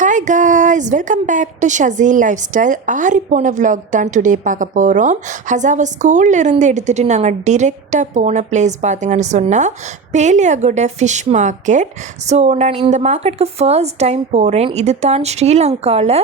Hi guys, welcome back to Shasheel lifestyle. ஆறி போன vlog தான் டுடே பார்க்க போகிறோம். ஹசாவை ஸ்கூல்ல இருந்து எடுத்துகிட்டு நாங்கள் டிரெக்டாக போன பிளேஸ் பார்த்திங்கன்னு சொன்னால் பேலியாகோட ஃபிஷ் மார்க்கெட். ஸோ நான் இந்த மார்க்கெட்டுக்கு ஃபர்ஸ்ட் டைம் போகிறேன். இது தான் ஸ்ரீலங்காவில்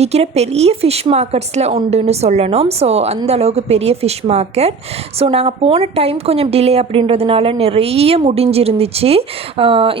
இருக்கிற பெரிய ஃபிஷ் மார்க்கெட்ஸில் உண்டுன்னு சொல்லணும். ஸோ அந்த அளவுக்கு பெரிய ஃபிஷ் மார்க்கெட். ஸோ நாங்கள் போன டைம் கொஞ்சம் டிலே அப்படின்றதுனால நிறைய முடிஞ்சிருந்துச்சு.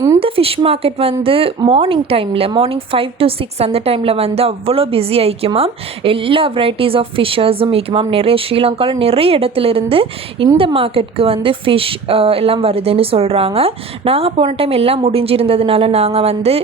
இந்த ஃபிஷ் மார்க்கெட் வந்து மார்னிங் 5 to 6 அந்த டைமில் வந்து அவ்வளோ பிஸி ஆகிக்குமாம். எல்லா வெரைட்டிஸ் ஆஃப் ஃபிஷ்ஷஸும் இருக்குமாம். நிறைய ஸ்ரீலங்காவில் நிறைய இடத்துலேருந்து இந்த மார்க்கெட்டுக்கு வந்து ஃபிஷ் எல்லாம் வருதுன்னு சொல்கிறாங்க. நாங்கள் போன டைம் எல்லாம் முடிஞ்சிருந்ததுனால நாங்கள் வந்து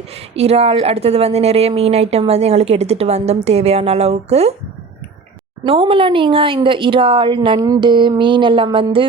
இறால், அடுத்தது வந்து நிறைய மீன் ஐட்டம் வந்து எங்களுக்கு எடுத்துகிட்டு வந்தோம் தேவையான அளவுக்கு. நார்மலாக நீங்கள் இந்த இறால், நண்டு, மீன் எல்லாம் வந்து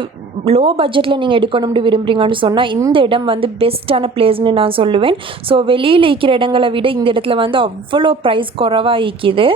லோ பட்ஜெட்டில் நீங்கள் எடுக்கணும்னு விரும்புகிறீங்கன்னு சொன்னால் இந்த இடம் வந்து பெஸ்ட்டான பிளேஸ்னு நான் சொல்லுவேன். ஸோ வெளியில் இருக்கிற இடங்களை விட இந்த இடத்துல வந்து அவ்வளோ ப்ரைஸ் குறைவாக இருக்குது.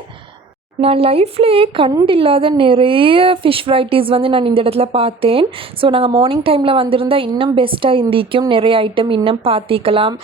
நான் லைஃப்லேயே கண்டில்லாத நிறைய ஃபிஷ் வெரைட்டிஸ் வந்து நான் இந்த இடத்துல பார்த்தேன். ஸோ நாங்கள் மார்னிங் டைமில் வந்திருந்தால் இன்னும் பெஸ்ட்டாக இருந்திக்கும். நிறைய ஐட்டம் இன்னும் பார்த்திக்கலாம்,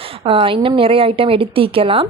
இன்னும் நிறைய ஐட்டம் எடுத்திக்கலாம்.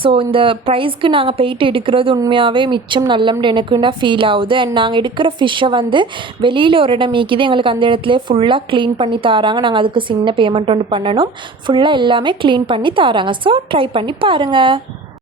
ஸோ இந்த ப்ரைஸ்க்கு நாங்கள் போயிட்டு எடுக்கிறது உண்மையாகவே மிச்சம் நல்லம்னு எனக்குண்டா ஃபீல் ஆகுது. அண்ட் நாங்கள் எடுக்கிற ஃபிஷ்ஷை வந்து வெளியில் ஒரு இடம் மீக்குது, எங்களுக்கு அந்த இடத்துல ஃபுல்லாக க்ளீன் பண்ணி தராங்க. நாங்கள் அதுக்கு சின்ன பேமெண்ட் ஒன்று பண்ணணும். ஃபுல்லாக எல்லாமே க்ளீன் பண்ணி தராங்க. ஸோ ட்ரை பண்ணி பாருங்கள்.